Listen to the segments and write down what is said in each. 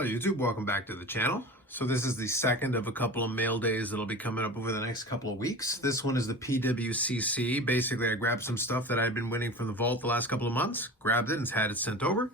Hello YouTube, welcome back to the channel. So this is the second of a couple of mail days that'll be coming up over the next couple of weeks. This one is the PWCC. Basically, I grabbed some stuff that I'd been winning from the vault the last couple of months, grabbed it and had it sent over.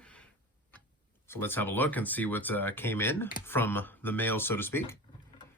So let's have a look and see what came in from the mail, so to speak.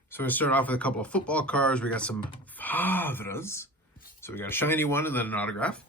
So we're going to start off with a couple of football cards. We got some Favres. So we got a shiny one and then an autograph.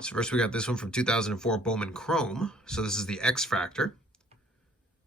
So first we got this one from 2004 Bowman Chrome. So this is the X Factor.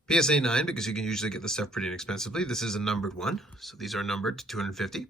PSA 9, because you can usually get this stuff pretty inexpensively. This is a numbered one. So these are numbered to 250. You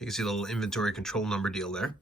can see the little inventory control number deal there.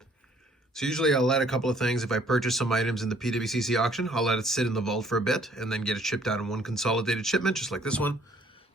So usually I'll let a couple of things. If I purchase some items in the PWCC auction, I'll let it sit in the vault for a bit and then get it shipped out in one consolidated shipment, just like this one.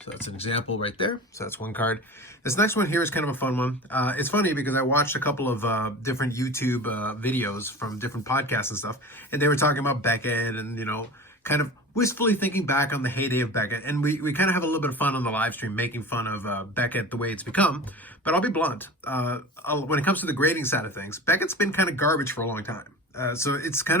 So that's an example right there. So that's one card. This next one here is kind of a fun one. It's funny because I watched a couple of different YouTube videos from different podcasts and stuff, and they were talking about Beckett and, you know, kind of wistfully thinking back on the heyday of Beckett. And we kind of have a little bit of fun on the live stream making fun of Beckett the way it's become. But I'll be blunt. When it comes to the grading side of things, Beckett's been kind of garbage for a long time. So it's kind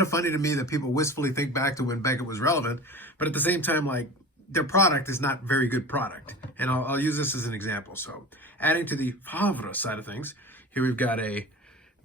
of funny to me that people wistfully think back to when Beckett was relevant. But at the same time, like, their product is not very good product. And I'll use this as an example. So adding to the Favre side of things, here we've got a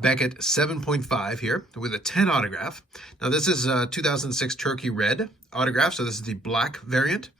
Beckett 7.5 here with a 10 autograph. Now this is 2006 Turkey Red autograph, so this is the black variant.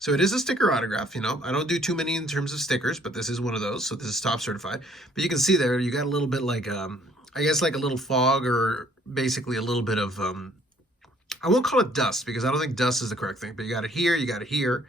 So it is a sticker autograph, you know. I don't do too many in terms of stickers, but this is one of those, so this is top certified. But you can see there, you got a little bit like, I guess like a little fog or basically a little bit of, I won't call it dust because I don't think dust is the correct thing, but you got it here,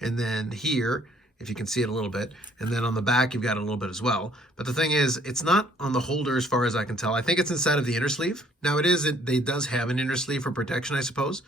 and then here, if you can see it a little bit. And then on the back, you've got it a little bit as well. But the thing is, it's not on the holder as far as I can tell. I think it's inside of the inner sleeve. Now it does have an inner sleeve for protection, I suppose.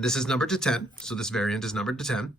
This is numbered to 10. So this variant is numbered to 10.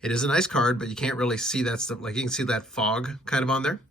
It is a nice card, but you can't really see that stuff. Like you can see that fog kind of on there.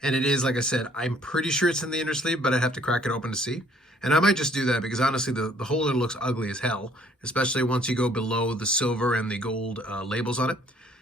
And it is, like I said, I'm pretty sure it's in the inner sleeve, but I'd have to crack it open to see. And I might just do that because honestly, the holder looks ugly as hell, especially once you go below the silver and the gold labels on it.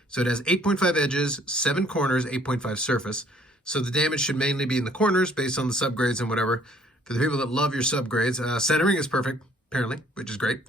So it has 8.5 edges, 7 corners, 8.5 surface. So the damage should mainly be in the corners based on the subgrades and whatever. For the people that love your subgrades, centering is perfect, apparently, which is great.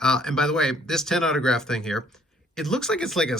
And by the way, this 10 autograph thing here, it looks like it's like a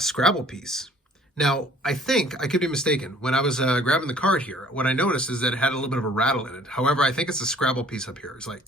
Scrabble piece. Now, I think, I could be mistaken. When I was grabbing the card here, what I noticed is that it had a little bit of a rattle in it. However, I think it's a Scrabble piece up here. It's like,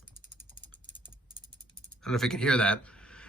I don't know if you can hear that.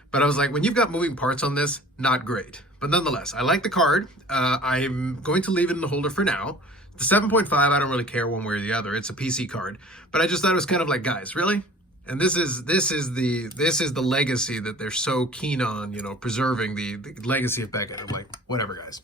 But I was like, when you've got moving parts on this, not great. But nonetheless, I like the card. I'm going to leave it in the holder for now. The 7.5, I don't really care one way or the other. It's a PC card. But I just thought it was kind of like, guys, really? And this is the legacy that they're so keen on, you know, preserving the legacy of Beckett. I'm like, whatever, guys.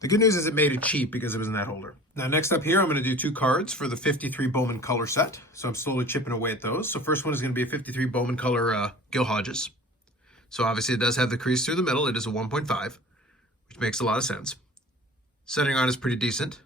The good news is it made it cheap because it was in that holder. Now, next up here, I'm going to do 2 cards for the 53 Bowman color set. So I'm slowly chipping away at those. So first one is going to be a 53 Bowman color Gil Hodges. So obviously it does have the crease through the middle. It is a 1.5, which makes a lot of sense. Centering on is pretty decent.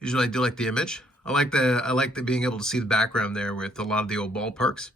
Usually I do like the image. I like the being able to see the background there with a lot of the old ballparks.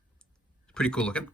It's pretty cool looking.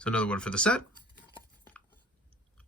So another one for the set.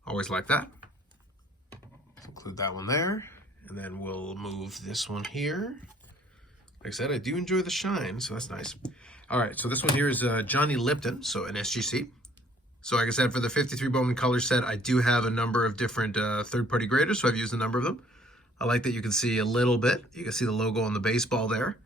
Always like that. Let's include that one there. And then we'll move this one here. Like I said, I do enjoy the shine, so that's nice. All right, so this one here is Johnny Lipton, so an SGC. So like I said, for the 53 Bowman color set, I do have a number of different third-party graders, so I've used a number of them. I like that you can see a little bit. You can see the logo on the baseball there.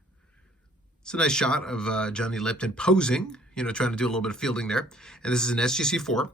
It's a nice shot of Johnny Lipton posing, you know, trying to do a little bit of fielding there. And this is an SGC 4.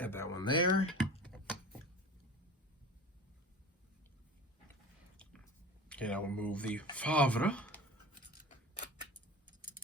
Add that one there. Okay, now we'll move the Favre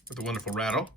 with the wonderful rattle.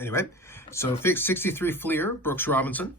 Anyway, so 63 Fleer, Brooks Robinson.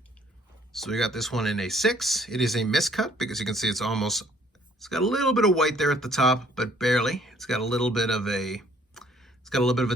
So we got this one in a 6. It is a miscut because you can see it's got a little bit of white there at the top, but barely. It's got a little bit of a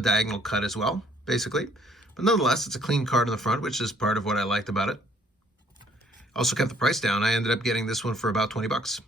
diagonal cut as well, basically. But nonetheless, it's a clean card in the front, which is part of what I liked about it. Also kept the price down. I ended up getting this one for about 20 bucks.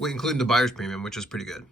Including the buyer's premium, which is pretty good.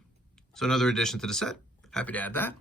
So another addition to the set. Happy to add that.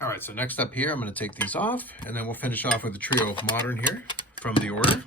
All right, so next up here, I'm going to take these off, and then we'll finish off with a trio of modern here from the order.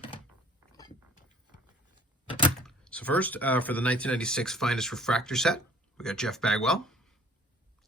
So first, for the 1996 Finest Refractor set, we got Jeff Bagwell.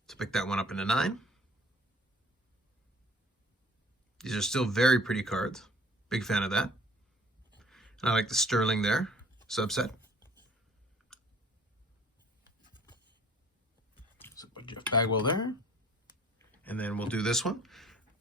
Let's pick that one up into 9. These are still very pretty cards. Big fan of that. And I like the Sterling there, subset. So put Jeff Bagwell there. And then we'll do this one.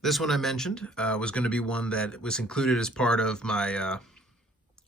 This one I mentioned was going to be one that was included as part of my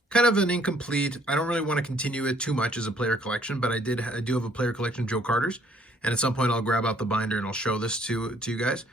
kind of an incomplete. I don't really want to continue it too much as a player collection, but I do have a player collection of Joe Carter's, and at some point I'll grab out the binder and I'll show this to you guys.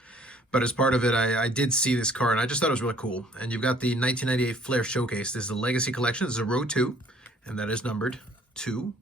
But as part of it, I did see this card, and I just thought it was really cool. And you've got the 1998 Flair Showcase. This is the Legacy Collection. This is a row 2, and that is numbered 2/100.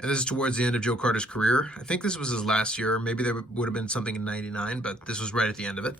And this is towards the end of Joe Carter's career. I think this was his last year. Maybe there would have been something in 99, but this was right at the end of it.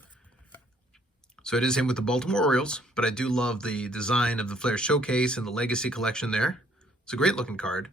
So it is him with the Baltimore Orioles, but I do love the design of the Flair Showcase and the Legacy Collection there. It's a great looking card.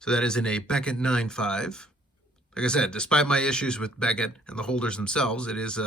So that is in a Beckett 9.5. Like I said, despite my issues with Beckett and the holders themselves, it is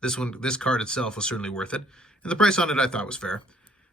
this card itself was certainly worth it. And the price on it I thought was fair.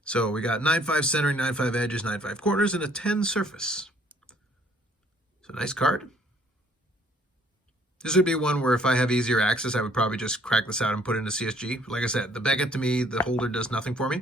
So we got 9.5 centering, 9.5 edges, 9.5 corners, and a 10 surface. So nice card. This would be one where if I have easier access, I would probably just crack this out and put it into CSG. Like I said, the Beckett to me, the holder does nothing for me.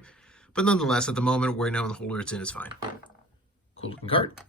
But nonetheless, at the moment, where now the holder it's in is fine. Cool looking card.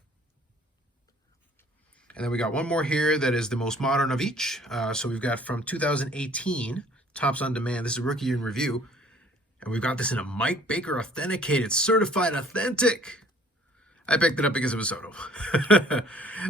And then we got one more here that is the most modern of each. So we've got from 2018, Topps on Demand. This is Rookie Year in Review. And we've got this in a Mike Baker Authenticated, Certified Authentic. I picked it up because it was Soto.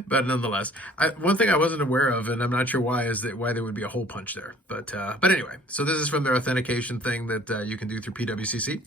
But nonetheless, one thing I wasn't aware of, and I'm not sure why, is that why there would be a hole punch there. But anyway, so this is from their authentication thing that you can do through PWCC.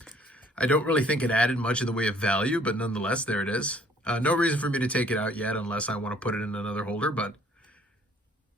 I don't really think it added much in the way of value, but nonetheless, there it is. No reason for me to take it out yet unless I want to put it in another holder, but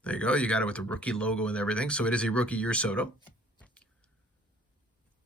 there you go. You got it with the rookie logo and everything. So it is a Rookie Year Soto.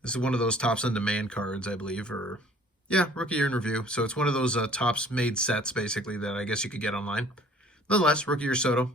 This is one of those Topps on Demand cards, I believe, or yeah, Rookie Year in Review. So it's one of those Topps made sets, basically, that I guess you could get online. Nonetheless, Rookie Year Soto.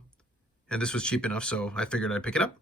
And this was cheap enough, so I figured I'd pick it up.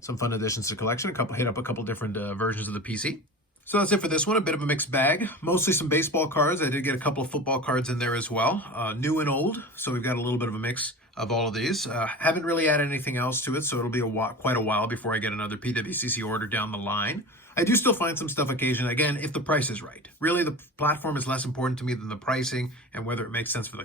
Some fun additions to the collection. Hit up a couple different versions of the PC. So that's it for this one. A bit of a mixed bag. Mostly some baseball cards. I did get a couple of football cards in there as well. New and old. So we've got a little bit of a mix of all of these. Haven't really added anything else to it, so it'll be quite a while before I get another PWCC order down the line. I do still find some stuff occasionally, again, if the price is right. Really, the platform is less important to me than the pricing and whether it makes sense for the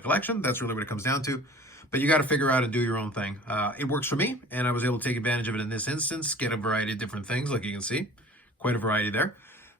collection. That's really what it comes down to. But you got to figure out and do your own thing. It works for me, and I was able to take advantage of it in this instance, get a variety of different things, like you can see. Quite a variety there.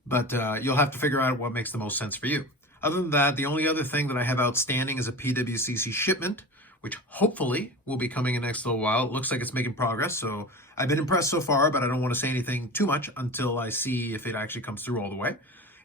But you'll have to figure out what makes the most sense for you. Other than that, the only other thing that I have outstanding is a PWCC shipment, which hopefully will be coming in the next little while. It looks like it's making progress, so I've been impressed so far, but I don't want to say anything too much until I see if it actually comes through all the way.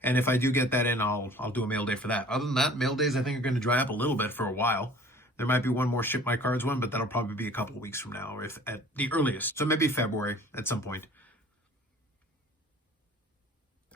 And if I do get that in, I'll do a mail day for that. Other than that, mail days I think are going to dry up a little bit for a while. There might be one more Ship My Cards one, but that'll probably be a couple of weeks from now, or if at the earliest. So maybe February at some point.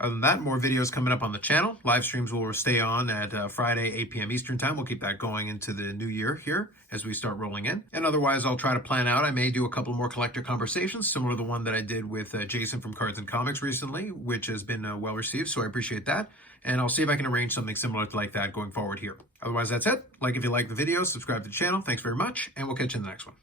Other than that, more videos coming up on the channel. Live streams will stay on at Friday, 8 p.m. Eastern time. We'll keep that going into the new year here as we start rolling in. And otherwise, I'll try to plan out. I may do a couple more collector conversations, similar to the one that I did with Jason from Cards and Comics recently, which has been well received, so I appreciate that. And I'll see if I can arrange something similar to like that going forward here. Otherwise, that's it. Like if you like the video, subscribe to the channel. Thanks very much, and we'll catch you in the next one.